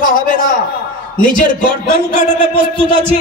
রক্ষা হবে না। নিজের গর্দন কাটাতে প্রস্তুত আছি।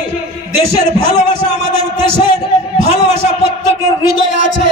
দেশের ভালোবাসা, আমাদের দেশের ভালোবাসা প্রত্যেকের হৃদয়ে আছে।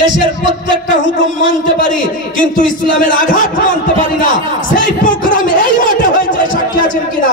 দেশের প্রত্যেকটা হুকুম মানতে পারি, কিন্তু ইসলামের আঘাত মানতে পারি না। সেই প্রোগ্রাম এই মাঠে হয়েছে, সাক্ষী আছেন কিনা?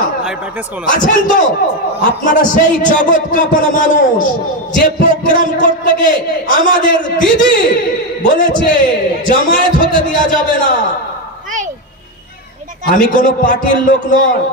আছেন তো? আপনারা সেই জগৎ কাঁপানো মানুষ, যে প্রোগ্রাম করতে গিয়ে আমাদের দিদি বলেছে জামায়াত হতে দেওয়া যাবে না। আমি কোনো পার্টির লোক নয়,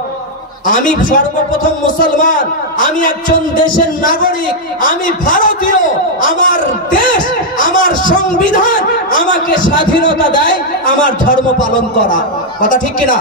আমি সর্বপ্রথম মুসলমান, আমি একজন দেশের নাগরিক, আমি ভারতীয়। আমার দেশ, আমার সংবিধান আমাকে স্বাধীনতা দেয় আমার ধর্ম পালন করা। কথা ঠিক কিনা?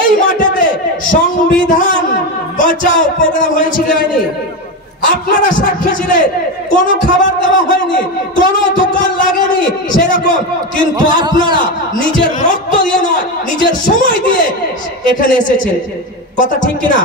এই মাঠেতে সংবিধান বাঁচাও প্রোগ্রাম হয়েছিল, হয়নি? আপনারা সাক্ষী ছিলেন। কোনো খাবার দেওয়া হয়নি, কোনো দোকান লাগেনি সেরকম, কিন্তু আপনারা নিজের রক্ত দিয়ে নয়, নিজের সময় দিয়ে এখানে এসেছেন। কথা ঠিক কিনা?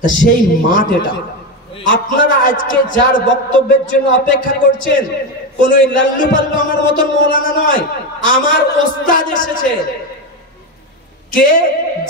তা সেই মাঠ এটা। আপনারা আজকে যার বক্তব্যের জন্য অপেক্ষা করছেন, কোন লাল্লু পাল্লু আমার মতন মৌলানা নয়, আমার ওস্তাদ এসেছে। কে?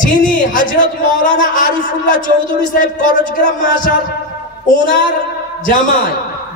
যিনি হযরত মাওলানা আরিফুল্লাহ চৌধুরী সাহেব করজগ্রাম মাশাল, ওনার জামাই,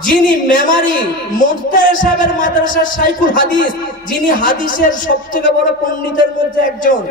যিনি মেমারি মুফতি সাহেবের মাদ্রাসার শাইখুল হাদিস, যিনি হাদিসের সবথেকে বড় পণ্ডিতের মধ্যে একজন,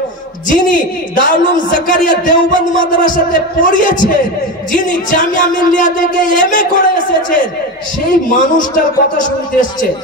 যিনি দারুল জাকারিয়া দেওবন্দ মাদ্রাসাতে পড়িয়েছেন, যিনি জামিয়া মিল্লিয়া থেকে এমএ করে এসেছেন, সেই মানুষটার কথা শুনতে এসেছেন।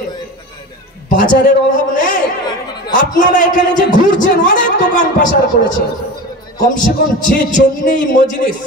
বাজারের অভাব নেই। আপনারা এখানে যে ঘুরছেন, অনেক দোকান পাশার করেছেন, কমসে কম যে জন্যই মজলিস।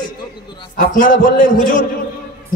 আপনারা বললেন হুজুর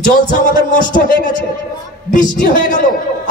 জলসা আমাদের নষ্ট হয়ে গেছে, বৃষ্টি হয়ে গেল,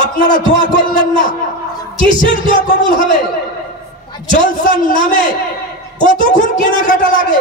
আপনারা দোয়া করলেন না। কিসের দোয়া কবুল হবে? জলসার নামে কতক্ষণ কেনাকাটা লাগে।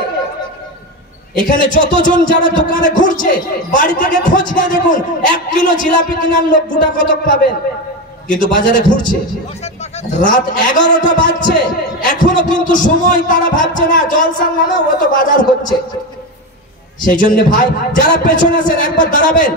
এখানে যতজন যারা দোকানে ঘুরছে, বাড়ি থেকে খোঁজ নিয়ে দেখুন, 1 কিলো জিলাপি কেনার লোক গোটা কতক পাবেন, কিন্তু বাজারে ঘুরছে। রাত 11টা বাজছে, এখনো কিন্তু সময় তারা ভাবছে না জলসার নামে কত বাজার হচ্ছে। সেই জন্য ভাই যারা পেছনে আছেন একবার দাঁড়াবেন।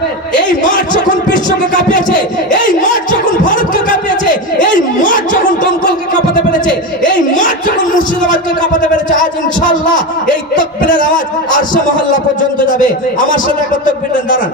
এই মাঠ যখন বিশ্বকে কাঁপিয়েছে, এই মাঠ যখন ভারতকে কাঁপিয়েছে, এই মাঠ যখন দমকলকে কাঁপাতে পেরেছে, এই মাঠ যখন মুর্শিদাবাদকে কাঁপাতে পেরেছে, আজ ইনশাআল্লাহ এই তাকবীরের আওয়াজ আরশে মহল্লা পর্যন্ত যাবে। আমার সাথে একবার তাকবীর দেন, দাঁড়ান।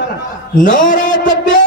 নারে তাকবীর!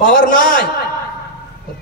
পাওয়ার নাই,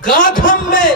গা ঘামবে,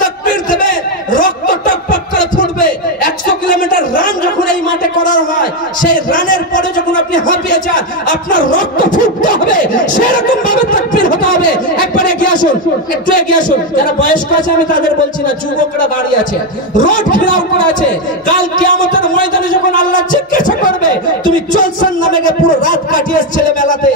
তাকবীর দেবে, রক্ত টকটক করে ফুটবে। 100 কিলোমিটার রান যখন এই মাঠে করার হয়, সেই রানের পরে যখন আপনি হাঁপিয়ে যান, আপনার রক্ত ফুটতে হবে, সেরকম ভাবে তাকবীর হতে হবে। একবার এগিয়ে আসুন, একটু এগিয়ে আসুন। যারা বয়স্ক আছে আমি তাদের বলছি না, যুবকরা দাঁড়িয়ে আছে, রোড ঘেরাও করে আছে। কাল কিয়ামতের ময়দানে যখন আল্লাহ জিজ্ঞাসা করবে তুমি জলসার নামে পুরো রাত কাটিয়ে ছেলেবেলাতে,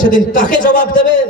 সেদিন কাকে জবাব দেবেন?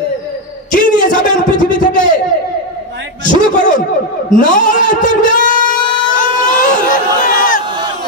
কি নিয়ে যাবেন পৃথিবী থেকে? শুরু করুন। নারে তাকবীর!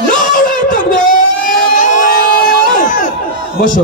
নারে তাকবীর! বসো।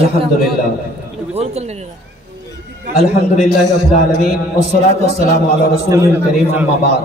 আলহামদুলিল্লাহ, আলহামদুলিল্লাহ রাব্বিল আলামিন, ওয়াসসালাতু ওয়াসসালামু আলা রাসূলিল কারীম, আম্মা বাদ।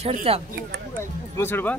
ছাড়তা পুরো ছাড়বা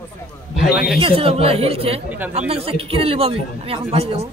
ভাই, কেসে বলা হিলছে আপনাকে সে কি করে লিব? আমি এখন বাড়ি যাব।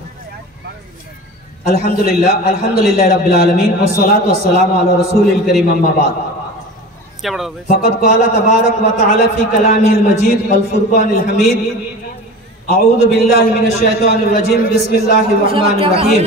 আলহামদুলিল্লাহ, আলহামদুলিল্লাহ রাব্বিল আলামিন, ওয়াসসালাতু ওয়াসসালামু আলা রাসূলিল কারীম, আম্মা বাদ। क्या पढ़ा है? फक़द क़ाला तबारक व तआला फ़ी कलामिहिल मजीद वल फ़ुरक़ानिल हमीद, अऊज़ु बिल्लाहि मिनश शैतानिर रजीम, बिस्मिल्लाहिर रहमानिर रहीम।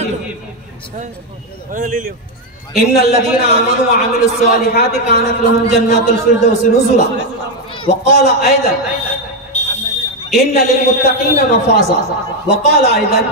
इन्नल लज़ीना आमनू व अमिलुस सालिहाति कानत लहुम जन्नातुल फ़िरदौसि नुज़ुला, व क़ाला अयदन इन्न लिल मुत्तक़ीना मफ़ाज़ा, व क़ाला अयदन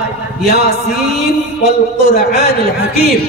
यासीन वल क़ुरआनिल हकीम,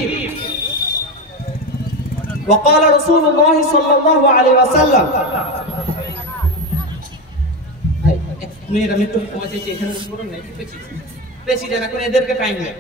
وقال رسول الله صلى الله عليه وسلم। ভাই মেয়েরা একটু পৌঁছে যে এখানে করুন না, একটু বেশি জানা করে এদেরকে টাইম নেই,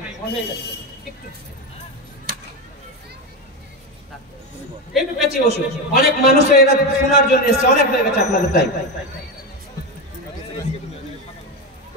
একটু পেছি বসুন। অনেক মানুষ এরা শোনার জন্য এসেছে, অনেক হয়ে গেছে আপনাদের টাইম।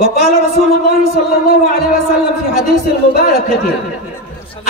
وقال رسول الله صلى الله عليه وسلم في حديث المبارك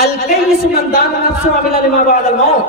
الكيس من دان نفسه وعمل لما بعد الموت،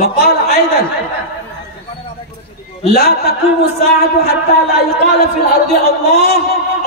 وقال أيضا লা তাকুমু সাআতু হাত্তা লা ইকালা ফিল আরদি আল্লাহ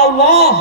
আল্লাহ।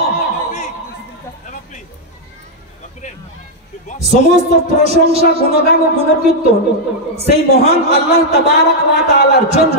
সমস্ত প্রশংসা, গুণগান ও গুণকীর্তন সেই মহান আল্লাহ তাবারক ওয়া তাআলার জন্য,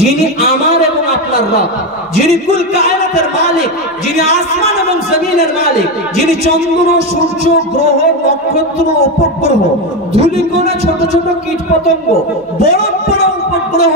যিনি আমার এবং আপনার রব, যিনি কুল কায়নাতের মালিক, যিনি আসমান এবং জমিনের মালিক, যিনি চন্দ্র, সূর্য, গ্রহ, নক্ষত্র, উপগ্রহ, ধূলিকণা, ছোট ছোট কীট পতঙ্গ, বড় বড় উপগ্রহ,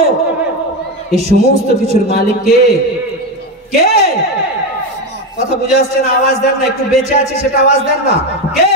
এই সমস্ত কিছুর মালিক কে? কে? কথা বুঝে আসছে না? আওয়াজ দেন না, একটু বেঁচে আছে সেটা আওয়াজ দেন না। কে?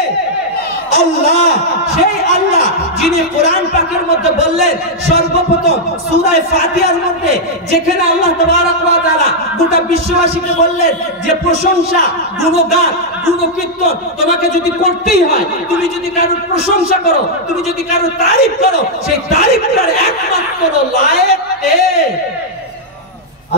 আল্লাহ। সেই আল্লাহ যিনি কোরআন পাকের মধ্যে বললেন সর্বপ্রথম সূরা ফাতিহার মধ্যে, যেখানে আল্লাহ তাবারক ওয়া তাআলা গোটা বিশ্ববাসীকে বললেন যে প্রশংসা, গুণগান, গুণকীর্তন তোমাকে যদি করতেই হয়, তুমি যদি কারোর প্রশংসা করো, তুমি যদি কারোর তারিফ করো, সেই তারিফটার একমাত্র লায়েক কে?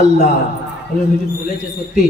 আল্লাহ। বলেছে সত্যি?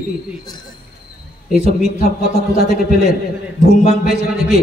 এইসব মিথ্যা কথা কোথা থেকে পেলেন? ভুংবাং পেয়েছেন নাকি?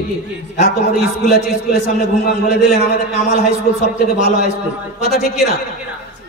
এত বড় স্কুল আছে, স্কুলের সামনে ভুংবাং বলে দিলেন আমাদের কামাল হাই স্কুল সব থেকে ভালো হাই স্কুল। কথা ঠিক কিনা?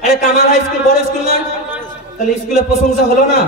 আরে কামাল হাই স্কুল বড় স্কুল না? তাহলে স্কুলের প্রশংসা হলো না?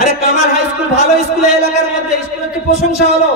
আরে কামাল হাই স্কুল ভালো স্কুল, এলাকার মধ্যে স্কুলের তো প্রশংসা হলো।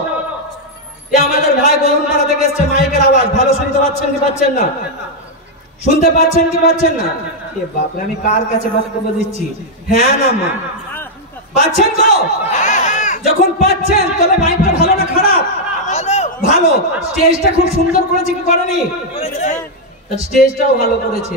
আমাদের ভাই গোলনপাড়া থেকে এসছে, মাইকের আওয়াজ ভালো শুনতে পাচ্ছেন কি পাচ্ছেন না? শুনতে পাচ্ছেন কি পাচ্ছেন না? এ বাপরে, আমি কার কাছে বক্তব্য দিচ্ছি? হ্যাঁ না মা? পাচ্ছেন তো? যখন পাচ্ছেন তাহলে মাইকটা ভালো না খারাপ? ভালো। স্টেজটা খুব সুন্দর করেছে কি করেনি? স্টেজটাও ভালো করেছে।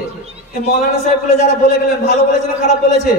মৌলানা সাহেব বলে যারা বলে গেলেন, ভালো বলেছে না খারাপ বলেছে?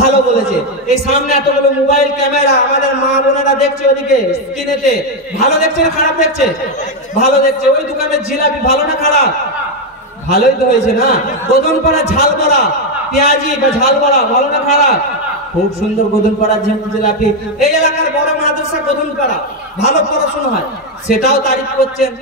ভালো বলেছে। এই সামনে এতগুলো মোবাইল ক্যামেরা, আমাদের মা বোনেরা দেখছে ওদিকে স্ক্রিনেতে, ভালো দেখছে না খারাপ দেখছে? ভালো দেখছে। ওই দোকানের জিলাপি ভালো না খারাপ? ভালোই তো হয়েছে না? গোদনপাড়া ঝাল বড়া, পেঁয়াজি বা ঝাল বড়া ভালো না খারাপ? খুব সুন্দর গোদনপাড়ার জিলাপি। এই এলাকার বড় মাদ্রাসা গোদনপাড়া, ভালো পড়াশোনা হয়, সেটাও তারিফ করছেন।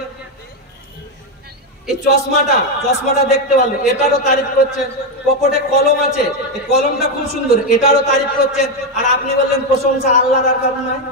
এই চশমাটা দেখতে ভালো, এটারও তারিফ করছেন। পকেটে কলম আছে, এই কলমটা খুব সুন্দর, এটারও তারিফ করছেন। আর আপনি বললেন প্রশংসা আল্লাহর আর কারণ নয়?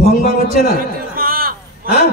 ভঙ্গং হচ্ছে না? হ্যাঁ,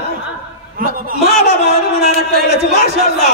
মা বাবা আরেকটা বলেছে মাশাআল্লাহ,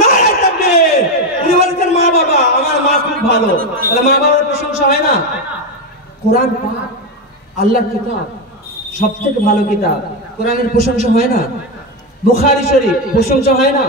নারায়ে তাকবীর। উনি বলেছেন মা বাবা, আমার মা খুব ভালো। তাহলে মা বাবার প্রশংসা হয় না? কোরআন পাক আল্লাহর কিতাব, সবথেকে ভালো কিতাব, কোরআনের প্রশংসা হয় না? বুখারী শরীফ প্রশংসা হয় না?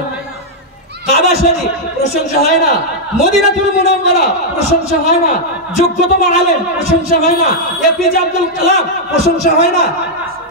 কাবা শরীফ প্রশংসা হয় না? মদিনাতুল মুনাওয়ারা প্রশংসা হয় না? যোগ্যতম আলেম প্রশংসা হয় না? এপিজে আব্দুল কালাম প্রশংসা হয় না?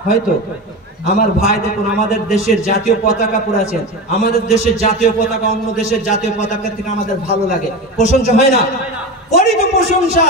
হয়তো। আমার ভাই দেখুন, আমাদের দেশের জাতীয় পতাকা পড়েছেন, আমাদের দেশের জাতীয় পতাকা অন্য দেশের জাতীয় পতাকা থেকে আমাদের ভালো লাগে, প্রশংসা হয় না? করি তো প্রশংসা।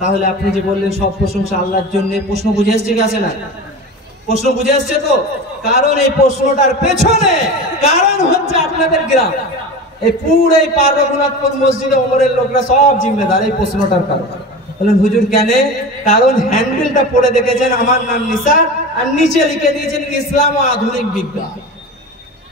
তাহলে আপনি যে বললেন সব প্রশংসা আল্লাহর জন্য, প্রশ্ন বুঝে এসছে কি আসে না? প্রশ্ন বুঝে আসছে তো? কারণ এই প্রশ্নটার পেছনে কারণ হচ্ছে আপনাদের গ্রাম। এই পুরো পার রঘুনাথপুর মসজিদে ওমরের লোকরা সব জিম্মেদার এই প্রশ্নটার কারণ। বলেন হুজুর কেন? কারণ হ্যান্ডেলটা পড়ে দেখেছেন আমার নাম নিসার, আর নিচে লিখে দিয়েছেন ইসলাম ও আধুনিক বিজ্ঞান।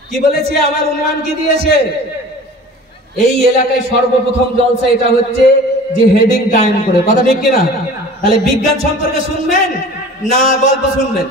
কি বলেছে? আমার উন্নয়ন কি দিয়েছে? এই এলাকায় সর্বপ্রথম জলসা এটা হচ্ছে যে হেডিং কায়েম করে। কথা ঠিক কিনা? তাহলে বিজ্ঞান সম্পর্কে শুনবেন না গল্প শুনবেন?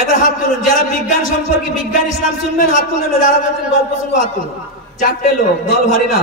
একবার হাত তুলুন যারা বিজ্ঞান সম্পর্কে, বিজ্ঞান ইসলাম শুনবেন, হাত তুলুন। যারা বলছেন গল্প শুনবো হাত তুলুন। চারটে লোক, দল ভারী না।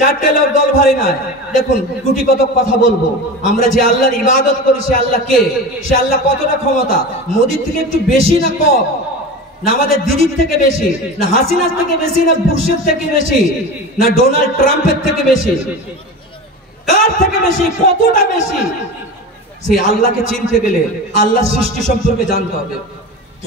চারটে লোক, দল ভারী না। দেখুন গুটি কত কথা বলবো। আমরা যে আল্লাহর ইবাদত করি সে আল্লাহ কে? সে আল্লাহ কতটা ক্ষমতা? মোদির থেকে একটু বেশি না কম? না আমাদের দিদির থেকে বেশি? না হাসিনার থেকে বেশি? না বুশের থেকে বেশি? না ডোনাল্ড ট্রাম্পের থেকে বেশি? কার থেকে বেশি? কতটা বেশি? সেই আল্লাহকে চিনতে গেলে আল্লাহ সৃষ্টি সম্পর্কে জানতে হবে।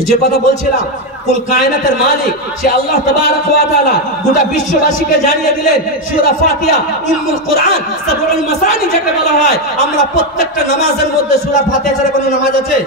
যে কথা বলছিলাম, কুল কায়নাতের মালিক সে আল্লাহ তাবারক ওয়া তাআলা গোটা বিশ্ববাসীকে জানিয়ে দিলেন সূরা ফাতিহা উম্মুল কোরআন, সাবউল মাসানি যাকে বলা হয়। আমরা প্রত্যেকটা নামাজের মধ্যে সূরা ফাতিহা ছাড়া কোনো নামাজ আছে?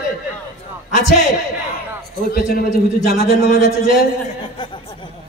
আছে? ওই পেছনে বলছে হুজুর জানাজার নামাজ আছে যে?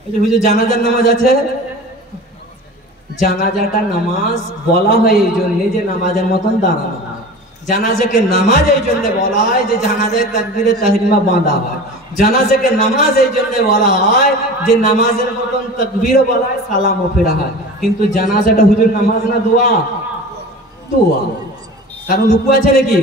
ওই যে হুজুর জানাজার নামাজ আছে। জানাজাটা নামাজ বলা হয় এই জন্য যে নামাজের মতন দাঁড়ানো হয়। জানাজাকে নামাজ এই জন্য বলা হয় যে জানাজায় তাকবীরে তাহরিমা বাঁধা হয়। জানাজাকে নামাজ এই জন্য বলা হয় যে নামাজের মতন তাকবীরও বলা হয়, সালামও ফেরা হয়। কিন্তু জানাজাটা হুজুর নামাজ না দোয়া? দোয়া। কারণ রুকু আছে নাকি?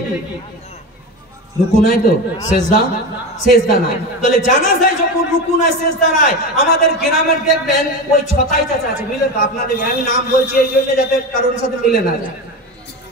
রুকু নাই তো সেজদা নাই। তাহলে জানাজায় যখন রুকু নাই সেজদা নাই, আমাদের গ্রামের দেখবেন ওই ছতাই চাচা আছে, মিলে তো আপনাদের, আমি নাম বলছি এই জন্য যাতে কারোর সাথে মিলে না যায়।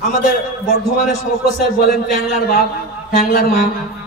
আমাদের বর্ধমানের শওকত সাহেব বলেন ট্যাংলার বাপ ট্যাংলার মা,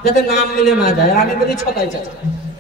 যাতে নাম মিলে না যায়, আমি বলি ছতাই চাচা।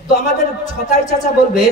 তো আমাদের ছতাই চাচা বলবে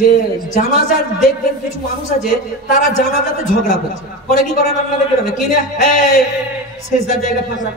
যে জানাজার দেখবেন কিছু মানুষ আছে তারা জানাজাতে ঝগড়া করছে, পরে কি করেন আপনাদের গ্রামে, কি না এই সেজদার জায়গা ফাঁকা,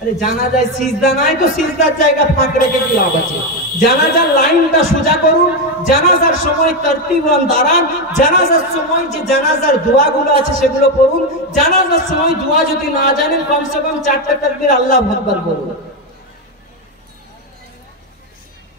আরে জানাজায় সিজদা নাই তো সিজদার জায়গা ফাঁকা রেখে কি লাভ আছে? জানাজার লাইনটা সোজা করুন, জানাজার সময় তরতিবান দাঁড়ান, জানাজার সময় যে জানাজার দোয়াগুলো আছে সেগুলো করুন, জানাজার সময় দোয়া যদি না জানেন কমসে কম 4টা তাকবীর আল্লাহু আকবার বলুন।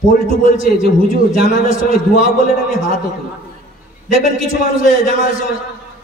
পল্টু বলছে যে হুজুর জানাজার সময় দোয়া বলেন আমি হাত তুলি, দেখবেন কিছু মানুষ জানাজার সময়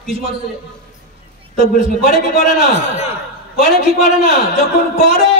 কিছু মানুষ তাকবীর করে কি করে না, করে কি করে না, যখন করে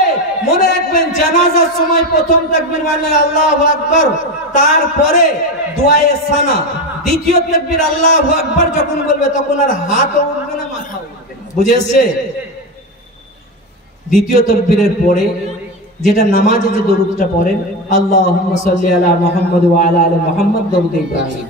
মনে রাখবেন জানাজার সময় প্রথম তাকবীর মানে আল্লাহু আকবার, তারপরে দোয়ায়ে সানা, দ্বিতীয় তাকবীর আল্লাহু আকবার যখন বলবে তখন আর হাতও উঠবে না মাথাও উঠবে না, বুঝে এসেছে? দ্বিতীয় তাকবীরের পরে যেটা নামাজে যে দরুদটা পড়েন আল্লাহুম্মা সাল্লি আলা মুহাম্মাদ ওয়া আলা আলি মুহাম্মাদ দরুদ ইব্রাহিম,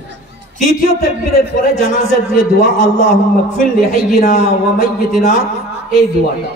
তৃতীয় তাকবীরের পরে জানাজার যে দোয়া আল্লাহুম্মা গফির লি হাইয়িনা ওয়া মাইয়িতিনা, এই দোয়াটা,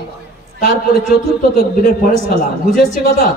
তারপরে চতুর্থ তাকবীরের পরে সালাম। বুঝেছে কথা?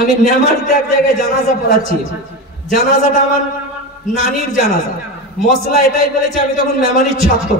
আমি মেমারিতে এক জায়গায় জানাজা পড়াচ্ছি, জানাজাটা আমার নানির জানাজা, মশলা এটাই বলেছে, আমি তখন মেমারির ছাত্র,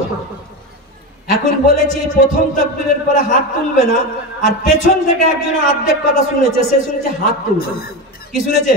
এখন বলেছি প্রথম তাকবীরের পরে হাত তুলবে না, আর পেছন থেকে একজন অর্ধেক কথা শুনেছে, সে শুনেছে হাত তুলবে না। কি শুনেছে?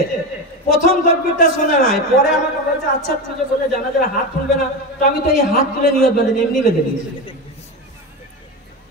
প্রথম তাকবীরটা শোনা নাই, পরে আমাকে বলছে আচ্ছা তুই যে বলে জানাজার হাত তুলবে না, তো আমি তো এই হাত তুলে নিয়ত বাঁধেনি, এমনি বেঁধে দিয়েছি।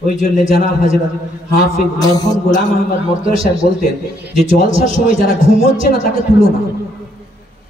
ওই জন্য জানাব হযরত হাফিজ মরহুম গোলাম আহমদ মর্তুজা সাহেব বলতেন যে জলসার সময় যারা ঘুমোচ্ছে না তাকে তুলো না,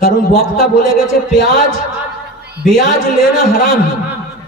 কারণ বক্তা বলে গেছে পেঁয়াজ লেনা হারাম,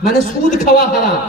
মানে সুদ খাওয়া হারাম,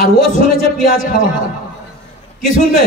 আর ও শুনেছে পেঁয়াজ খাওয়া হারাম। কি শুনবে?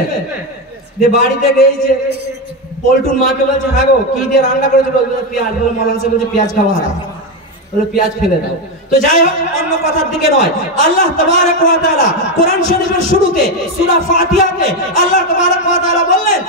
যে বাড়িতে গিয়েছে পল্টুর মাকে বলছে হ্যাঁ গো কি দিয়ে রান্না করেছে, বলছে পেঁয়াজ, বলে মৌলানা সাহেব বলছে পেঁয়াজ খাওয়া হারাম, বলে পেঁয়াজ ফেলে দাও। তো যাই হোক, অন্য কথার দিকে নয়, আল্লাহ তাবারক ওয়া তাআলা কোরআন শরীফের শুরুতে সূরা ফাতিহাতে আল্লাহ তাবারক ওয়া তাআলা বললেন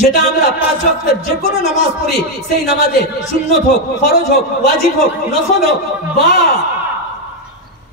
যেটা আমরা 5 ওয়াক্তের যে কোনো নামাজ পড়ি, সেই নামাজে সুন্নত হোক, ফরজ হোক, ওয়াজিব হোক, নফল হোক, বা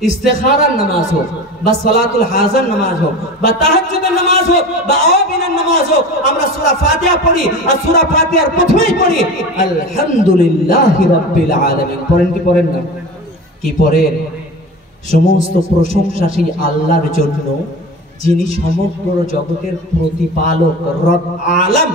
ইস্তেখারার নামাজ হোক, বা সালাতুল হাজার নামাজ হোক, বা তাহাজ্জুদের নামাজ হোক, বা আওয়াবিনের নামাজ হোক, আমরা সূরা ফাতিহা পড়ি, আর সূরা ফাতিহার প্রথমেই পড়ি আলহামদুলিল্লাহি রাব্বিল আলামিন। পড়েন কি পড়েন না? কি পড়েন? সমস্ত প্রশংসা সেই আল্লাহর জন্য যিনি সমগ্র জগতের প্রতিপালক, রব আলাম,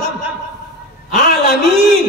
আলামিন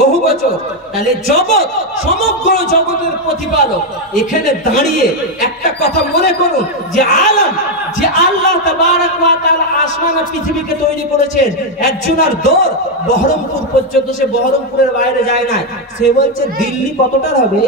বহুবচন, তাহলে জগৎ, সমগ্র জগতের প্রতিপালক। এখানে দাঁড়িয়ে একটা কথা মনে করুন যে আলাম, যে আল্লাহ তাবারক ওয়া তাআলা আসমান আর পৃথিবীকে তৈরি করেছেন, একজনের দৌড় বহরমপুর পর্যন্ত, সে বহরমপুরের বাইরে যায় না, সে বলছে দিল্লি কতটার হবে,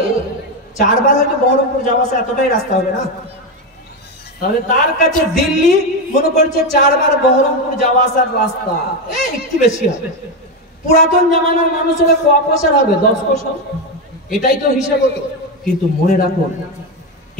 4 বার হয়তো বহরমপুর যাওয়া আসা এতটাই রাস্তা হবে না, তাহলে তার কাছে দিল্লি মনে করছে 4 বার বহরমপুর যাওয়া আসার রাস্তা, একটু বেশি হবে। পুরাতন জামানার মানুষের ক কোষার হবে, 10 কোষার, এটাই তো হিসাব হতো। কিন্তু মনে রাখুন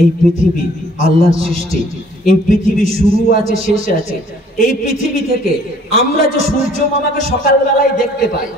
এই পৃথিবী আল্লাহর সৃষ্টি, এই পৃথিবী শুরু আছে শেষ আছে। এই পৃথিবী থেকে আমরা যে সূর্য মামাকে সকালবেলায় দেখতে পাই,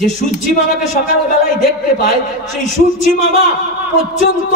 যে সূর্যি মামাকে সকালবেলায় দেখতে পাই, সেই সূর্যি মামা পর্যন্ত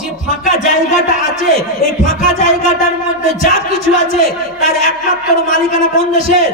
যে ফাঁকা জায়গাটা আছে, এই ফাঁকা জায়গাটার মধ্যে যা কিছু আছে তার একমাত্র মালিকানা কোন দেশের?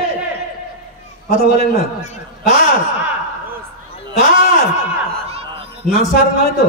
কথা বলেন না, কার? কার? নাসার নয় তো।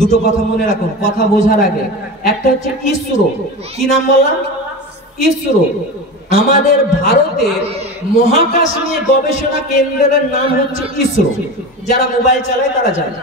দুটো কথা মনে রাখুন কথা বোঝার আগে। একটা হচ্ছে ইসরো, কি নাম বললাম? ইসরো। আমাদের ভারতের মহাকাশ নিয়ে গবেষণা কেন্দ্রের নাম হচ্ছে ইসরো, যারা মোবাইল চালায় তারা জানে।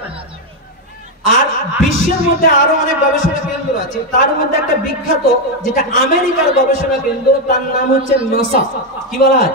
আর বিশ্বের মধ্যে আরো অনেক গবেষণা কেন্দ্র আছে, তার মধ্যে একটা বিখ্যাত যেটা আমেরিকার গবেষণা কেন্দ্র, তার নাম হচ্ছে নাসা। কি বলা হয়?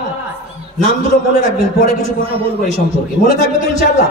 নাম দুটো মনে রাখবেন, পরে কিছু কথা বলবো এই সম্পর্কে, মনে থাকবে তো ইনশাআল্লাহ।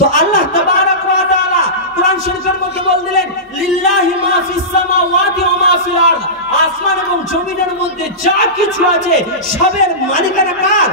তো আল্লাহ তাবারক ওয়া তাআলা কোরআন শরীফের মধ্যে বললেন লিল্লাহি মা ফিস সামাওয়াতি ওয়া মা ফিল আরদ, আসমান এবং জমিনের মধ্যে যা কিছু আছে সবের মালিকানা কার?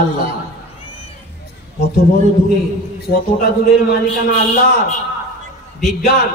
আল্লাহ। কত বড় দূরে, কতটা দূরের মালিকানা আল্লাহ। বিজ্ঞান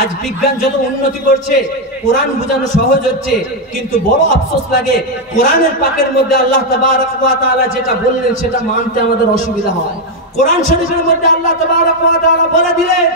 আজ বিজ্ঞান যত উন্নতি করছে, কোরআন বোঝানো সহজ হচ্ছে, কিন্তু বড় আফসোস লাগে কোরআনের পাকের মধ্যে আল্লাহ তাবারক ওয়া তাআলা যেটা বললেন সেটা মানতে আমাদের অসুবিধা হয়। কোরআন শরীফের মধ্যে আল্লাহ তাবারক ওয়া তাআলা বলে দিলেন,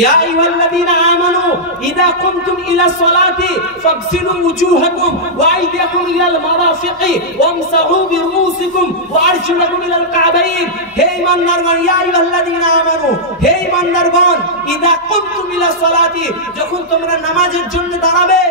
ইয়া আইয়ুহাল্লাযীনা আমানু ইযা কুমতুম ইলাস সালাতি ফাগসিলু ওয়ুজুহাকুম ওয়া আইদিয়াকুম ইলাল মারাফিকি ওয়ামসাহু বিরুউসিকুম ওয়া আরজুলাকুম ইলাল কাবাইন। হে ঈমানদারগণ, ইয়া আইয়ুহাল্লাযীনা আমানু, হে ঈমানদারগণ, ইযা কুমতুম ইলাস সালাতি, যখন তোমরা নামাজের জন্য দাঁড়াবে,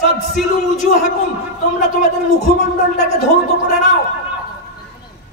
ফাগসিলু ওয়ুজুহাকুম, তোমরা তোমাদের মুখমণ্ডলটাকে ধৌত করে নাও,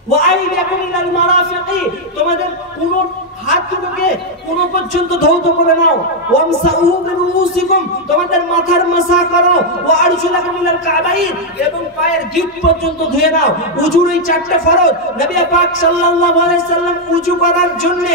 ওয়া আইদিয়াকুম ইলাল মারাফিকি, তোমাদের পুরো হাত দুটোকে কোন পর্যন্ত ধৌত করে নাও, ওয়ামসাহু বিরুউসিকুম, তোমাদের মাথার মাসা করো, ওয়া আরজুলাকুম ইলাল কাবাইন, এবং পায়ের গিট পর্যন্ত ধুয়ে নাও। উজুর এই চারটি ফরজ নবী পাক সাল্লাল্লাহু আলাইহি সাল্লাম উজু করার জন্য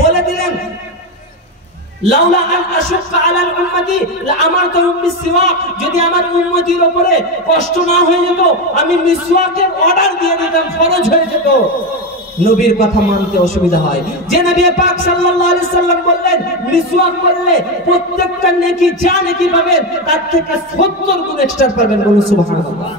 বলে দিলেন, লাউলা আন আশুক্কা আলাল উম্মতি লাআমারতুহুম বিসওয়াক, যদি আমার উম্মতির উপরে কষ্ট না হয়ে যেত আমি মিসওয়াকের অর্ডার দিয়ে দিতাম, ফরজ হয়ে যেত। নবীর কথা মানতে অসুবিধা হয়। যে নবী পাক সাল্লাল্লাহু আলাইহি সাল্লাম বললেন মিসওয়াক করলে প্রত্যেকটা নেকি যা নেকি পাবেন তার থেকে 70 গুণ এক্সট্রা পাবেন। বলুন সুবহানাল্লাহ।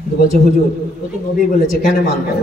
কিন্তু বলছে হুজুর ও তো নবী বলেছে, কেন মানবো?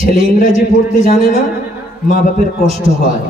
ছেলে ইংরেজি পড়তে জানে না, মা বাপের কষ্ট হয়।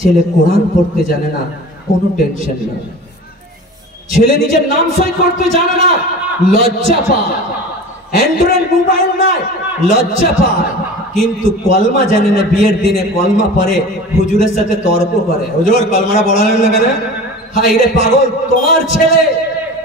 ছেলে কোরআন পড়তে জানে না, কোনো টেনশন নেই। ছেলে নিজের নাম সই করতে জানে না, লজ্জা পায়। অ্যান্ড্রয়েড মোবাইল নাই, লজ্জা পায়। কিন্তু কলমা জানে না, বিয়ের দিনে কলমা পড়ে, হুজুরের সাথে তর্ক করে, হুজুর কলমাটা পড়ালেন না কেন? হাই রে পাগল, তোমার ছেলে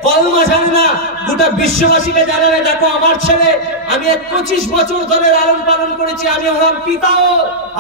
কলমা জানে না, গোটা বিশ্ববাসীকে জানে না। দেখো আমার ছেলে, আমি 25 বছর ধরে লালন পালন করেছি, আমি হলাম পিতাও।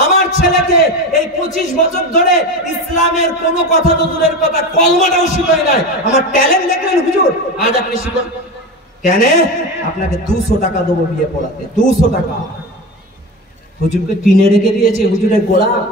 আমার ছেলেকে এই 25 বছর ধরে ইসলামের কোনো কথা তো দূরের কথা, কলমাটাও শিখাই নাই। আমার ট্যালেন্ট দেখলেন হুজুর, আজ আপনি শিখুন। কেন? আপনাকে 200 টাকা দেবো বিয়ে পড়াতে, 200 টাকা। হুজুরকে কিনে রেখে দিয়েছে, হুজুরের গোলাম।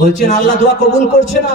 বলছেন আল্লাহ দোয়া কবুল করছে না।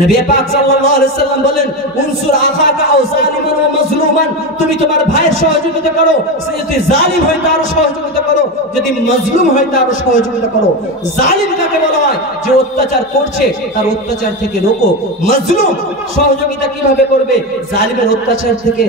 নবী পাক সাল্লাল্লাহু আলাইহি সাল্লাম বলেন, উনসুর আখাকা আও জালিমান ওয়া মাজলুমান, তুমি তোমার ভাইয়ের সহযোগিতা করো, সে যদি জালিম হয় তারও সহযোগিতা করো, যদি মাজলুম হয় তারও সহযোগিতা করো। জালিম কাকে বলা হয়? যে অত্যাচার করছে তার অত্যাচার থেকে রোকো। মাজলুম সহযোগিতা কিভাবে করবে? জালিমের অত্যাচার থেকে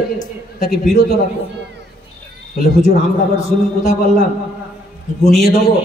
তাকে বিরত রাখো। বলে হুজুর আমরা আবার জুলুম কোথা করলাম? গুনিয়ে দেবো।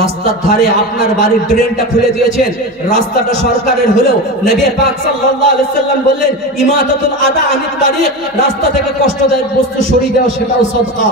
রাস্তার ধারে আপনার বাড়ির ড্রেনটা খুলে দিয়েছেন, রাস্তাটা সরকারের হলেও নবী পাক সাল্লাল্লাহু আলাইহি সাল্লাম বললেন ইমাতাতুল আদা আনিত তারিক, রাস্তা থেকে কষ্টদায়ক বস্তু সরিয়ে দেওয়া সেটাও সদকা।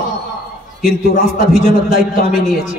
কিন্তু রাস্তা ভিজানোর দায়িত্ব আমি নিয়েছি।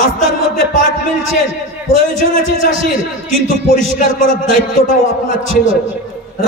রাস্তার মধ্যে পাট মিলছেন, প্রয়োজন আছে চাষির, কিন্তু পরিষ্কার করার দায়িত্বটাও আপনার ছিল।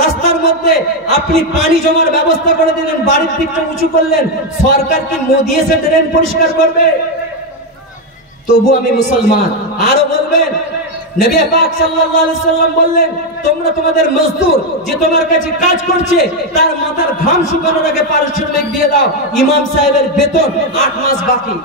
রাস্তার মধ্যে আপনি পানি জমার ব্যবস্থা করে দিলেন, বাড়ির দিকটা উঁচু করলেন, সরকার কি মোদি এসে ড্রেন পরিষ্কার করবে? তবু আমি মুসলমান। আরো বলবেন নবী পাক সাল্লাল্লাহু আলাইহি সাল্লাম বললেন তোমরা তোমাদের মজদুর যে তোমার কাছে কাজ করছে তার মাথার ঘাম শুকানোর আগে পারিশ্রমিক দিয়ে দাও। ইমাম সাহেবের বেতন 8 মাস বাকি।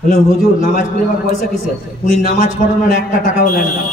বললেন হুজুর নামাজ পড়ার পয়সা কিসে? উনি নামাজ পড়ানোর 1 টাকাও নেন না,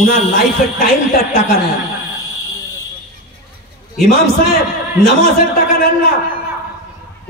উনার লাইফের টাইমটার টাকা নেন। ইমাম সাহেব নামাজের টাকা নেন না,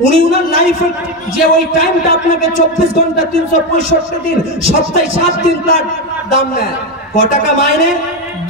উনি উনার লাইফের যে ওই টাইমটা আপনাকে 24 ঘন্টা 365 দিন সপ্তাহে 7 দিন তার দাম নেয়। ক টাকা মাইনে?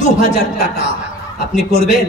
2000 টাকা। আপনি করবেন?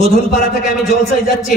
গোধনপাড়া থেকে আমি জলসায় যাচ্ছি,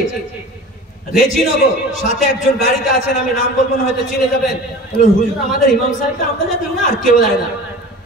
রেজিনগর, সাথে একজন গাড়িতে আছেন, আমি নাম বলবো না, হয়তো চিনে যাবেন। হুজুর আমাদের ইমাম সাহেবটা আমরা যা দিই না আর কেউ দেয় না।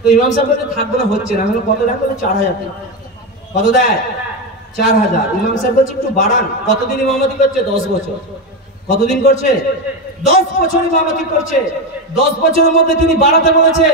তো ইমাম সাহেব বলে থাকবো না, হচ্ছে না। কত দেয়? বলে 4000। কত দেয়? 4000। ইমাম সাহেব বলছে একটু বাড়ান। কতদিন ইমামতি করছে? 10 বছর। কতদিন করছে? 10 বছর ইমামতি করছে। 10 বছরের মধ্যে তিনি বাড়াতে বলেছে,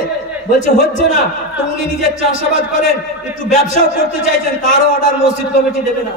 বলছে হচ্ছে না। তো উনি নিজের চাষাবাদ করেন, একটু ব্যবসাও করতে চাইছেন, তারও অর্ডার মসজিদ কমিটি দেবে না।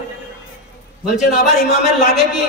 বলছেন আবার ইমামের লাগে কি?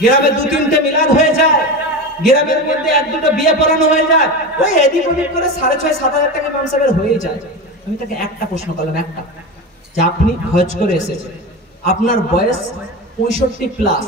গ্রামে 2-3টে মিলাদ হয়ে যায়, গ্রামের মধ্যে 1-2টো বিয়ে পড়ানো হয়ে যায়, ওই এদিক ওদিক করে 6,500-7 হাজার টাকা ইমাম সাহেবের হয়ে যায়। আমি তাকে একটা প্রশ্ন করলাম, একটা, যে আপনি হজ করে এসেছেন, আপনার বয়স 65+,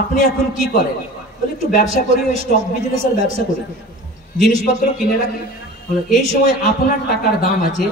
আপনি এখন কি করেন? বলে একটু ব্যবসা করি, ওই স্টক বিজনেসের ব্যবসা করি, জিনিসপত্র কিনে রাখি। এই সময় আপনার টাকার দাম আছে,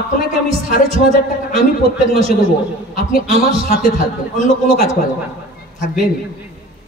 আপনাকে আমি 6,500 টাকা আমি প্রত্যেক মাসে দেবো, আপনি আমার সাথে থাকবেন, অন্য কোনো কাজ করা যাবে না। থাকবেন?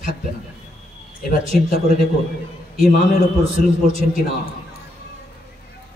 থাকবে না। এবার চিন্তা করে দেখুন ইমামের ওপর জুলুম করছেন কিনা।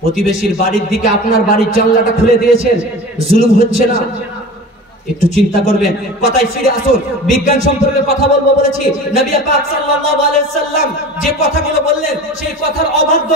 প্রতিবেশীর বাড়ির দিকে আপনার বাড়ির জানলাটা খুলে দিয়েছেন, জুলুম হচ্ছে না? একটু চিন্তা করবেন। কথায় ফিরে আসুন, বিজ্ঞান সম্পর্কে কথা বলবো বলেছি। নবী পাক সাল্লাল্লাহু আলাইহি সাল্লাম যে কথাগুলো বললেন সেই কথার অবাধ্য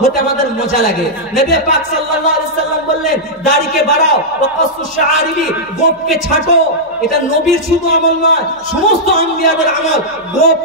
হতে আমাদের মজা লাগে। নবী পাক সাল্লাল্লাহু আলাইহি সাল্লাম বললেন দাড়িকে বাড়াও, ওয়াকাসু শাআরিবি, গোঁফকে ছাটো। এটা নবীর শুধু আমল নয়, সমস্ত আম্বিয়াদের আমল। গোঁফ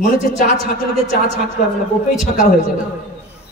মনে হচ্ছে চা ছাঁকতে চা ছাঁকতে হবে না, গোঁফেই ছাঁকা হয়ে যাবে,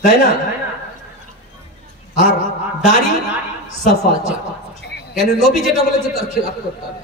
তাই না? আর দাড়ি সাফা চা, কেন নবী যেটা বলেছে তার খেলাফ করতে হবে।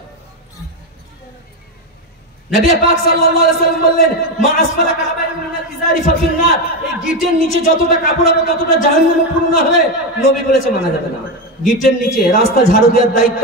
নবী পাক সাল্লাল্লাহু আলাইহি ওয়াসাল্লাম বললেন মা আসফালা কাবাইন মিনাল ইজারি ফাফিন নার, এই গিটের নিচে যতটা কাপড় হবে ততটা জাহান্নামে পূর্ণ হবে। নবী বলেছে মানা যাবে না। গিটের নিচে রাস্তা ঝাড়ু দেওয়ার দায়িত্ব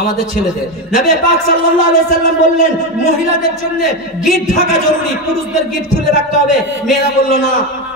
আমাদের ছেলেদের। নবী পাক সাল্লাল্লাহু আলাইহি ওয়াসাল্লাম বললেন মহিলাদের জন্য গিট ঢাকা জরুরি, পুরুষদের গিট খুলে রাখতে হবে। মেয়েরা বলল না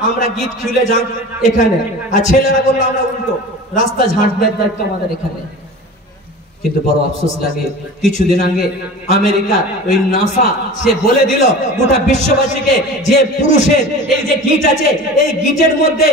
আমরা গিট খুলে যান এখানে, আর ছেলেরা বলল আমরা উল্টো, রাস্তা ঝাড় দেওয়ার দায়িত্ব আমাদের এখানে। কিন্তু বড় আফসোস লাগে, কিছুদিন আগে আমেরিকা ওই নাসা সে বলে দিল গোটা বিশ্ববাসীকে যে পুরুষের এই যে গিট আছে এই গিটের মধ্যে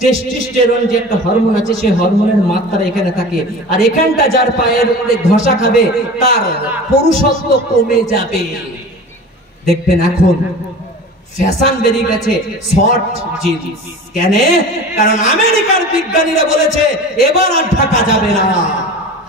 টেস্টোস্টেরন যে একটা হরমোন আছে সেই হরমোনের মাত্রা এখানে থাকে, আর এখানটা যার পায়ের ঘষা খাবে তার পুরুষত্ব কমে যাবে। দেখবেন এখন ফ্যাশন বেরিয়ে গেছে শর্ট জিন্স, কেন? কারণ আমেরিকার বিজ্ঞানীরা বলেছে এবার আর ঢাকা যাবে না।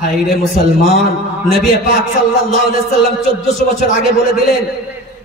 হায়রে মুসলমান, নবী পাক সাল্লাল্লাহু আলাইহি সাল্লাম 1400 বছর আগে বলে দিলেন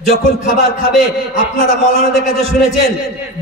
যখন খাবার খাবে আপনারা মাওলানাদের কাছে শুনেছেন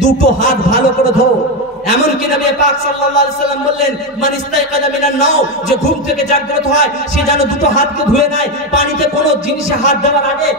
দুটো হাত ভালো করে ধো। এমনকি নবী পাক সাল্লাল্লাহু আলাইহি সাল্লাম বললেন মান ইস্তাইকাযা মিনান নাও, যে ঘুম থেকে জাগ্রত হয় সে যেন দুটো হাতকে ধুয়ে নেয় পানিতে কোনো জিনিসে হাত দেওয়ার আগে।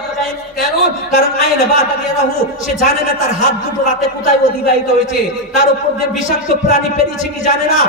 কেন? কারণ আইন বাতাদিয়াহু, সে জানে না তার হাত দুটো রাতে কোথায় অতিবাহিত হয়েছে, তার উপর দিয়ে বিষাক্ত প্রাণী পেরিয়েছে কি জানে না,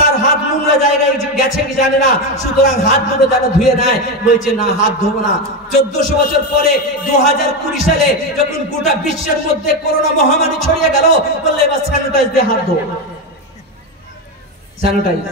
তার হাত নোংরা জায়গায় গেছে কি জানে না, সুতরাং হাত দুটো যেন ধুয়ে নেয়। বলছে না হাত ধোবো না। 1400 বছর পরে 2020 সালে যখন গোটা বিশ্বের মধ্যে করোনা মহামারী ছড়িয়ে গেল, বললে এবার স্যানিটাইজ দিয়ে হাত ধো, স্যানিটাইজ।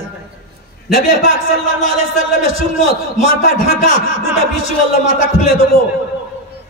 নবী পাক সাল্লাল্লাহু আলাইহি সাল্লামের সুন্নাত মাথা ঢাকা, গোটা বিশ্ব বলল মাথা খুলে দেবো।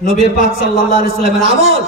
নবী পাক সাল্লাল্লাহু আলাইহি সাল্লামের আমল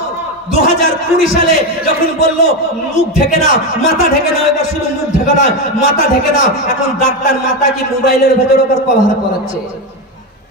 2020 সালে যখন বললো মুখ ঢেকে নাও, মাথা ঢেকে নাও, এবার শুধু মুখ ঢেকে নয় মাথা ঢেকে নাও। এখন ডাক্তার মাথা কি মোবাইলের ভেতরে আবার কভার করাচ্ছে,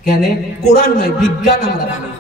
কেন? কোরআন নয় বিজ্ঞান আমরা মানি।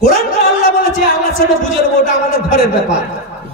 কোরআন তো আল্লাহ বলেছে আমার সাথে বুঝে নেবো, ওটা আমাদের ঘরের ব্যাপার।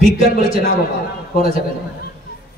বিজ্ঞান বলেছে না বাবা করা যাবে না।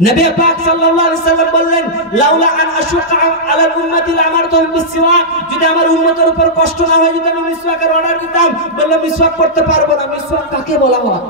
নবী পাক সাল্লাল্লাহু আলাইহি সাল্লাম বললেন লাউলা আন আশুকা আলাল উম্মতি লামারতুম বিসওয়াক, যদি আমার উম্মতের উপর কষ্ট না হয় যদি আমি মিসওয়াকের অর্ডার দিতাম। বলল মিসওয়াক করতে পারবো না। মিসওয়াক কাকে বলা হয়?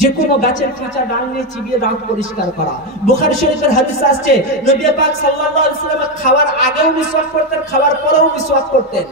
যে কোনো গাছের কাঁচা ডাল নিয়ে চিবিয়ে দাঁত পরিষ্কার করা। বুখারী শরীফের হাদিস আসছে নবী পাক সাল্লাল্লাহু আলাইহি সাল্লাম খাওয়ার আগেও মিসওয়াক করতেন, খাওয়ার পরেও মিসওয়াক করতেন।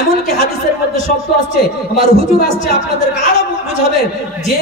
এমনকি হাদিসের মধ্যে শব্দ আসছে, আমার হুজুর আসছে আপনাদেরকে আরো বুঝাবেন যে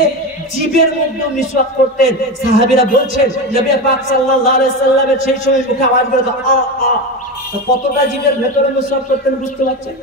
জিভের মধ্যে মিসওয়াক করতেন। সাহাবীরা বলছেন নবী পাক সাল্লাল্লাহু আলাইহি সাল্লামের সেই সময় মুখে আওয়াজ বের হতো আ আ, তো কতটা জিভের ভেতরে মিসওয়াক করতেন বুঝতে পারছেন?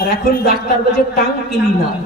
আর এখন ডাক্তার বলছে টাং ক্লিনার,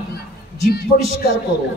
জিভ পরিষ্কার করো।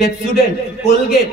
পেপসুডেন্ট, কোলগেট,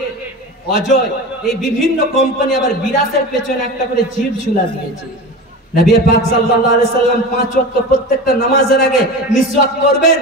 অজয়, এই বিভিন্ন কোম্পানি আবার বিরাসের পেছনে একটা করে জিভ ঝুলা দিয়েছে। নবী পাক সাল্লাল্লাহু আলাইহি সাল্লাম 5 ওয়াক্ত প্রত্যেকটা নামাজের আগে মিসওয়াক করবেন,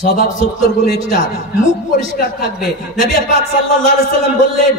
সওয়াব 70 গুণ এক্সট্রা। মুখ পরিষ্কার থাকবে। নবী পাক সাল্লাল্লাহু আলাইহি সাল্লাম বললেন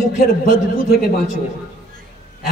মুখের বদবু থেকে বাঁচো।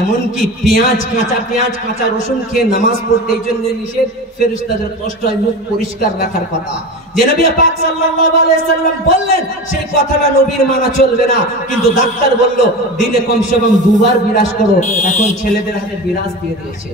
এমনকি পেঁয়াজ, কাঁচা পেঁয়াজ, কাঁচা রসুন খেয়ে নামাজ পড়তে এই জন্য নিষেধ, ফেরেশতাদের কষ্ট হয় মুখ পরিষ্কার রাখার কথা। যে নবী পাক সাল্লাল্লাহু আলাইহি সাল্লাম বললেন সেই কথাটা নবীর মানা চলবে না, কিন্তু ডাক্তার বলল দিনে কমসে কম 2 বার বিরাজ করো। এখন ছেলেদের হাতে বিরাজ দিয়ে দিয়েছে।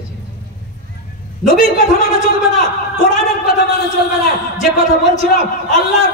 নবীর কথা মানা চলবে না, কোরআনের কথা মানা চলবে না। যে কথা বলছিলাম আল্লাহ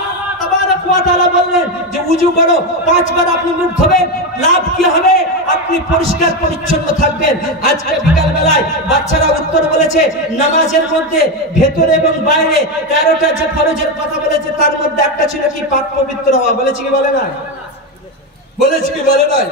তাবারাক ওয়া তাআলা বললেন যে ওযু করো, 5 বার আপনি মুখ ধোবেন, লাভ কি হবে? আপনি পরিষ্কার পরিচ্ছন্ন থাকবেন। আজকে বিকাল বেলায় বাচ্চারা উত্তর বলেছে নামাজের মধ্যে ভেতরে এবং বাইরে 13টা যে ফরজের কথা বলেছে তার মধ্যে একটা ছিল কি পাক পবিত্র হওয়া। বলেছি কি বলে না? বলেছি কি বলে নাই?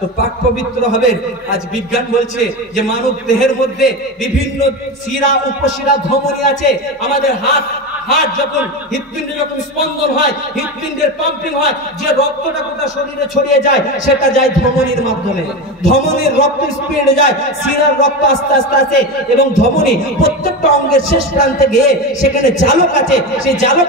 তো পাক পবিত্র হবেন। আজ বিজ্ঞান বলছে যে মানব দেহের মধ্যে বিভিন্ন শিরা, উপশিরা, ধমনী আছে। আমাদের হাত হার্ট যখন হৃৎপিণ্ডে যখন স্পন্দন হয়, হৃৎপিণ্ডের পাম্পিং হয়, যে রক্তটা গোটা শরীরে ছড়িয়ে যায় সেটা যায় ধমনীর মাধ্যমে। ধমনীর রক্ত স্পিডে যায়, শিরার রক্ত আস্তে আস্তে আসে এবং ধমনী প্রত্যেকটা অঙ্গের শেষ প্রান্তে গিয়ে সেখানে জালক আছে, সেই জালক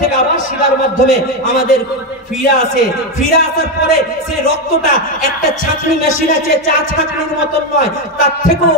থেকে আবার শিরার মাধ্যমে আমাদের ফিরে আসে। ফিরে আসার পরে সেই রক্তটা একটা ছাঁকনি মেশিন আছে, চা ছাঁকনির মতন নয়, তার থেকেও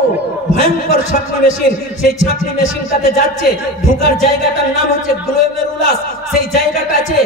ভয়ঙ্কর ছাঁকনি মেশিন, সেই ছাঁকনি মেশিনটাতে যাচ্ছে। ঢোকার জায়গাটার নাম হচ্ছে গ্লোমেরুলাস। সেই জায়গাটা আছে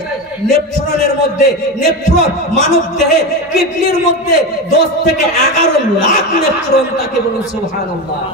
নেফ্রনের মধ্যে। নেফ্রন মানব দেহে কিডনির মধ্যে 10 থেকে 11 লাখ নেফ্রন থাকে, বলুন সুবহানাল্লাহ।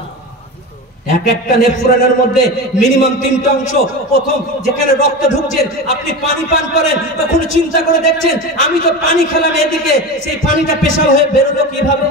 এক একটা নেফ্রনের মধ্যে মিনিমাম 3টা অংশ। প্রথম যেখানে রক্ত ঢুকছেন, আপনি পানি পান করেন, কখনো চিন্তা করে দেখছেন আমি তো পানি খেলাম এদিকে, সেই পানিটা পেশাব হয়ে বেরোলো কিভাবে?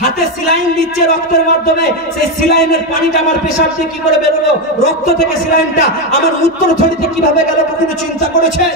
হাতে সিলাইন দিচ্ছে রক্তের মাধ্যমে, সেই সিলাইনের পানিটা আমার পেশাব দিয়ে কি করে বেরোলো? রক্ত থেকে সিলাইনটা আমার মূত্রথলিতে কিভাবে গেল? কখনো চিন্তা করেছেন?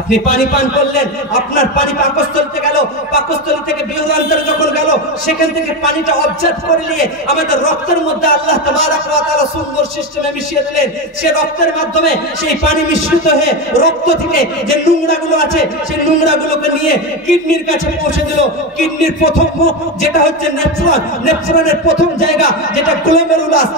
আপনি পানি পান করলেন, আপনার পানি পাকস্থলীতে গেল, পাকস্থলী থেকে বৃহদান্তরে যখন গেল, সেখান থেকে পানিটা অবজার্ভ করে নিয়ে আমাদের রক্তের মধ্যে আল্লাহ তাবারক ওয়া তাআলা সুন্দর সিস্টেমে মিশিয়ে দিলেন। সে রক্তের মাধ্যমে সেই পানি মিশ্রিত হয়ে রক্ত থেকে যে নোংরাগুলো আছে, সেই নোংরাগুলোকে নিয়ে কিডনির কাছে পৌঁছে দিল। কিডনির প্রথম মুখ যেটা হচ্ছে নেফ্রন, নেফ্রনের প্রথম জায়গা যেটা গ্লোমেরুলাস,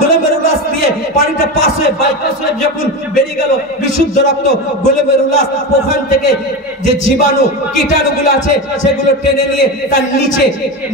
গ্লোমেরুলাস দিয়ে পানিটা পাস হয়ে বাইপাস হয়ে যখন বেরিয়ে গেল বিশুদ্ধ রক্ত, গ্লোমেরুলাস ওখান থেকে যে জীবাণু কীটাণুগুলো আছে সেগুলো টেনে নিয়ে তার নিচে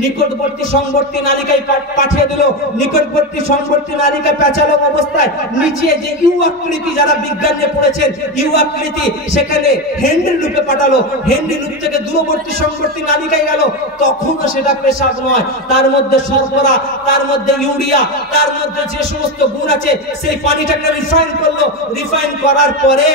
নিকটবর্তী সংবর্তী নালিকায় পাঠিয়ে দিল। নিকটবর্তী সংবর্তী নালিকা পেঁচালো অবস্থায় নিচে যে ইউ আকৃতি, যারা বিজ্ঞান নিয়ে পড়েছেন, ইউ আকৃতি সেখানে হেনরি রূপে পাঠালো। হেনরি রূপ থেকে দূরবর্তী সংবর্তী নালিকায় গেল। তখনও সেটা পেশাব নয়, তার মধ্যে শর্করা, তার মধ্যে ইউরিয়া, তার মধ্যে যে সমস্ত গুণ আছে, সেই পানিটাকে রিফাইন করলো। রিফাইন করার পরে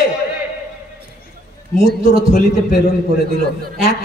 মূত্রথলিতে প্রেরণ করে দিল। এক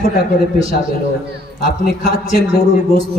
ফোঁটা করে পেশাব এলো। আপনি খাচ্ছেন গরুর গোশত,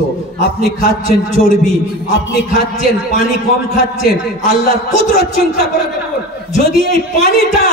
আপনি খাচ্ছেন চর্বি, আপনি খাচ্ছেন পানি কম খাচ্ছেন। আল্লাহর কুদরত চিন্তা করে দেখুন, যদি এই পানিটা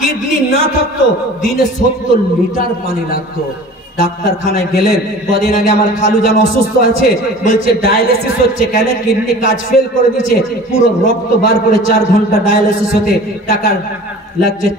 কিডনি না থাকতো, দিনে 70 লিটার পানি লাগতো। ডাক্তারখানায় গেলেন, কদিন আগে আমার খালু জান অসুস্থ আছে, বলছে ডায়ালিসিস হচ্ছে। কেন? কিডনি কাজ ফেল করে দিচ্ছে, পুরো রক্ত বার করে 4 ঘন্টা ডায়ালিসিস হতে টাকা লাগছে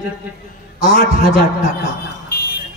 8,000 টাকা।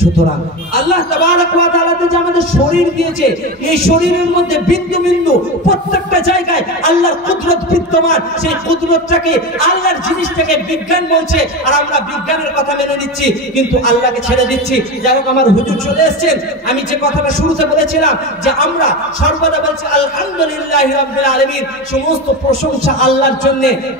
সুতরাং আল্লাহ তাবারক ওয়া তাআলা যে আমাদের শরীর দিয়েছে, এই শরীরের মধ্যে বিন্দু বিন্দু প্রত্যেকটা জায়গায় আল্লাহর কুদরত বিদ্যমান। সেই কুদরতটাকে, আল্লাহর জিনিসটাকে বিজ্ঞান বলছে, আর আমরা বিজ্ঞানের কথা মেনে নিচ্ছি, কিন্তু আল্লাহকে ছেড়ে দিচ্ছি। যাই হোক, আমার হুজুর চলে এসেছেন। আমি যে কথাটা শুরুতে বলেছিলাম যে আমরা সর্বদা বলছি আলহামদুলিল্লাহি রাব্বিল আলামিন, সমস্ত প্রশংসা আল্লাহর জন্য।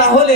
তাহলে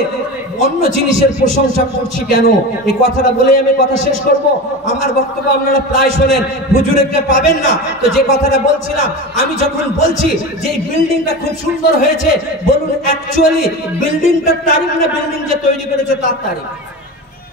অন্য জিনিসের প্রশংসা করছি কেন? এই কথাটা বলে আমি কথা শেষ করব। আমার বক্তব্য আপনারা প্রায় শোনেন, হুজুরকে পাবেন না। তো যে কথাটা বলছিলাম, আমি যখন বলছি যে এই বিল্ডিংটা খুব সুন্দর হয়েছে, বলুন অ্যাকচুয়ালি বিল্ডিংটার তারিফ না বিল্ডিং যে তৈরি করেছে তার তারিফ?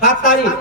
তার তারিফ।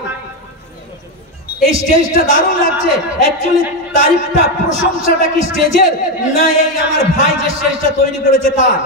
এই স্টেজটা দারুণ লাগছে, অ্যাকচুয়ালি তারিফটা, প্রশংসাটা কি স্টেজের, না এই আমার ভাই যে স্টেজটা তৈরি করেছে তার?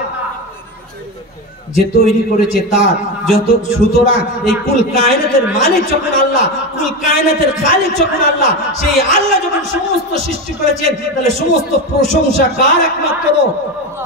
যে তৈরি করেছে তার। যত সুতরাং এই কুল কায়নাতের মালিক যখন আল্লাহ, কুল কায়নাতের খালিক যখন আল্লাহ, সেই আল্লাহ যখন সমস্ত সৃষ্টি করেছেন, তাহলে সমস্ত প্রশংসা কার? একমাত্র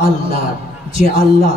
আল্লাহ। যে আল্লাহ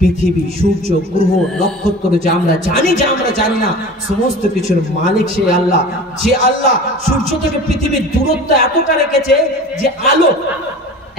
পৃথিবী, সূর্য, গ্রহ, নক্ষত্র, যে আমরা জানি, যে আমরা জানি না, সমস্ত কিছুর মালিক সেই আল্লাহ। যে আল্লাহ সূর্য থেকে পৃথিবীর দূরত্ব এতটা রেখেছে যে আলো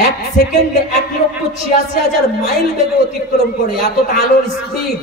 1 সেকেন্ডে 1,86,000 মাইল বেগে অতিক্রম করে, এতটা আলোর স্পিড।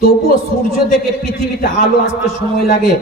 তবুও সূর্য থেকে পৃথিবীতে আলো আসতে সময় লাগে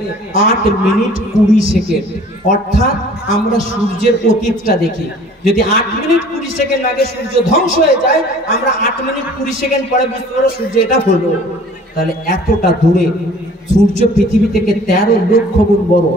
8 মিনিট 20 সেকেন্ড। অর্থাৎ আমরা সূর্যের অতীতটা দেখি। যদি 8 মিনিট 20 সেকেন্ড আগে সূর্য ধ্বংস হয়ে যায়, আমরা 8 মিনিট 20 সেকেন্ড পরে বুঝতে পারবো সূর্য এটা হলো। তাহলে এতটা দূরে সূর্য পৃথিবী থেকে 13 লক্ষ গুণ বড়।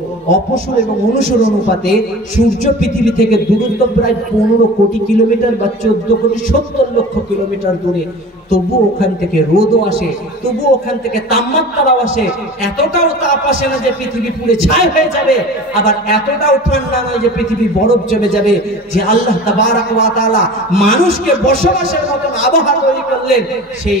অপসর এবং অনুসর অনুপাতে সূর্য পৃথিবী থেকে দূরত্ব প্রায় 15 কোটি কিলোমিটার বা 14 কোটি 70 লক্ষ কিলোমিটার দূরে। তবু ওখান থেকে রোদও আসে, তবু ওখান থেকে তাপমাত্রাও আসে। এতটাও তাপ আসে না যে পৃথিবী পুড়ে ছাই হয়ে যাবে, আবার এতটাও ঠান্ডা নয় যে পৃথিবী বরফ জমে যাবে। যে আল্লাহ তাবারক ওয়া তাআলা মানুষকে বসবাসের মতন আবহাওয়া তৈরি করলেন, সেই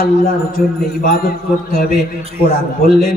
আল্লাহর জন্য ইবাদত করতে হবে। কোরআন বললেন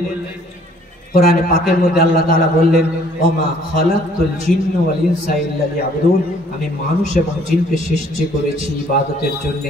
কোরআনে পাকের মধ্যে আল্লাহ তাআলা বললেন, ওমা খালাকতুল জিন্না ওয়াল ইনসা ইল্লা লিয়াবুদুন, আমি মানুষ এবং জিনকে সৃষ্টি করেছি ইবাদতের জন্য।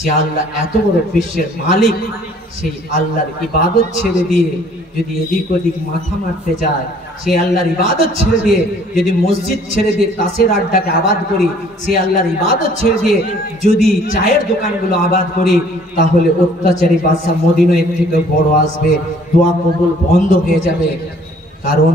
যে আল্লাহ এত বড় বিশ্বের মালিক, সেই আল্লাহর ইবাদত ছেড়ে দিয়ে যদি এদিক ওদিক মাথা মারতে যায়, সেই আল্লাহর ইবাদত ছেড়ে দিয়ে যদি মসজিদ ছেড়ে দিয়ে তাসের আড্ডাকে আবাদ করি, সেই আল্লাহর ইবাদত ছেড়ে দিয়ে যদি চায়ের দোকানগুলো আবাদ করি, তাহলে অত্যাচারী বাদশা মদিনার থেকে বড় আসবে, দোয়া কবুল বন্ধ হয়ে যাবে। কারণ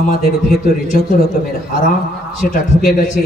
আমাদের ভেতরে যত রকমের হারাম সেটা ঢুকে গেছে।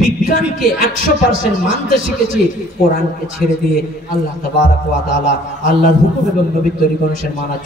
বিজ্ঞানকে 100% মানতে শিখেছি, কোরআনকে ছেড়ে দিয়ে। আল্লাহ তাবারক ওয়া তাআলা আল্লাহর হুকুম এবং নবীর তরিকা মানা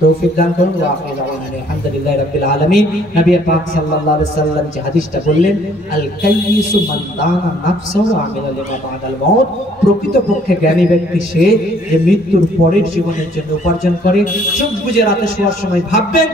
তৌফিক দান করুন। ওয়া আখিরু দাওয়ানা আলহামদুলিল্লাহি রাব্বিল আলামিন। নবী পাক সাল্লাল্লাহু আলাইহি সাল্লাম যে হাদিসটা বললেন, আল কাইয়িসু মান দানা নাফসাহু ওয়া আমিলা লিমা বাদাল মাউত, প্রকৃতপক্ষে জ্ঞানী ব্যক্তি সে যে মৃত্যুর পরের জীবনের জন্য উপার্জন করে। চোখ বুজে রাতে শোয়ার সময় ভাববেন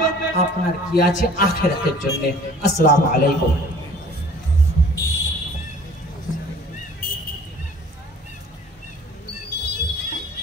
আপনার কি আছে আখিরাতের জন্য। আসসালামু আলাইকুম।